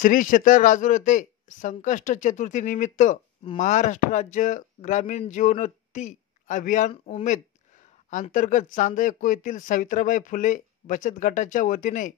श्री क्षेत्र राजूर येथे संकष्ट चतुर्थी निमित्त महाराष्ट्र राज्य ग्रामीण जीवनोन्नती अभियान उमेद अंतर्गत चांदयको येथील सावित्रीबाई फुले बचत गटाच्या वतीने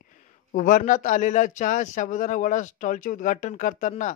उभारण्यात आलेल्या चहा साबुदाणा वडा स्टॉलचे उद्घाटन करताना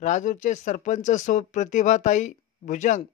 राजूरचे सरपंच सौ प्रतिभाताई भुजंग,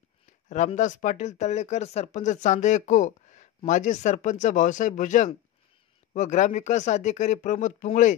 रामदास पाटील तळेकर, सरपंच चांदयको, माजी सरपंच भाऊसाहेब भुजंग व ग्रामविकास अधिकारी प्रमोद पुंगळे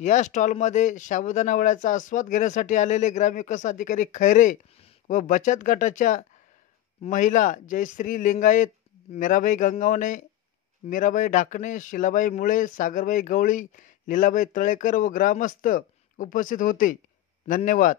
या स्टॉलमध्ये साबुदाणा वड्याचा आस्वाद घेण्यासाठी आलेले ग्रामविकास अधिकारी खैरे व बचत गटाच्या महिला जयश्री लिंगायत, मीराबाई गंगावणे, मीराबाई ढाकणे, शिलाबाई मुळे, सागरबाई गवळी, लीलाबाई तळेकर व ग्रामस्थ उपस्थित होते. धन्यवाद.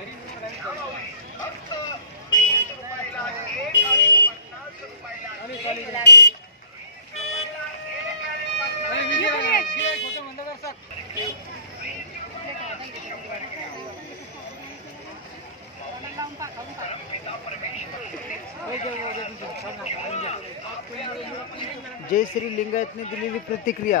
जयश्री लिंगायतने दिलेली प्रतिक्रिया.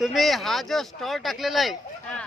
तुम्ही हा जो स्टॉल टाकलेला आहे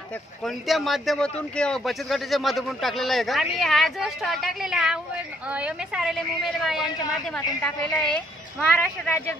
त्या कोणत्या माध्यमातून किंवा बचत गटाच्या माध्यमातून टाकलेला आहे का? आम्ही हा जो स्टॉल टाकलेला आहे MSRLM उमेदवार यांच्या माध्यमातून टाकलेला आहे. महाराष्ट्र राज्य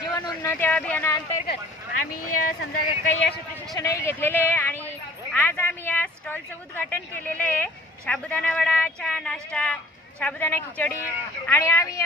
जीवनोन्नती अभियानाअंतर्गत आम्ही समजा काही असे प्रशिक्षणही घेतलेले आहे आणि आज आम्ही या स्टॉलचं उद्घाटन केलेलं आहे. साबुदाणा वडा, चहा नाश्ता, साबुदाणा खिचडी आणि आम्ही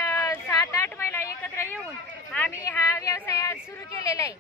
7-8 महिला एकत्र येऊन आम्ही हा व्यवसाय आज सुरू केलेला आहे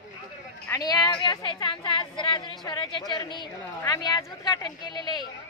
आणि या व्यवसायाचं आमचं आज राजुरेश्वराच्या चरणी आम्ही आज उद्घाटन केलेले आहे.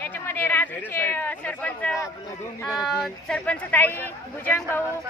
याच्यामध्ये राजूरचे सरपंच ताई भुजंग भाऊ,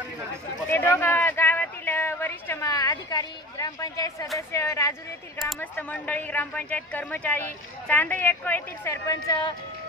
ते दोघं गावातील वरिष्ठ अधिकारी, ग्रामपंचायत सदस्य, राजूर येथील ग्रामस्थ मंडळी, ग्रामपंचायत कर्मचारी, चांदयको येथील सरपंच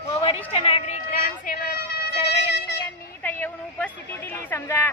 व वरिष्ठ नागरिक, ग्रामसेवक सर्व यांनी इथं येऊन उपस्थिती दिली. समजा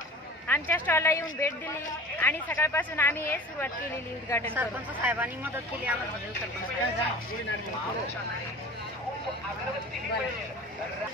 आमच्या स्टॉलला येऊन भेट दिली आणि सकाळपासून आम्ही हे सुरुवात केलेली. उद्घाटन सरपंच साहेबांनी मदत केली आम्हाला.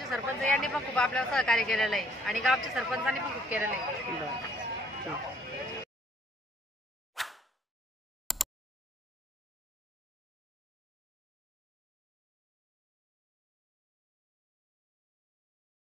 सरपंच यांनी पण खूप आपल्याला सहकार्य केलेलं आहे आणि गावच्या सरपंचांनी पण खूप केलेलं आहे.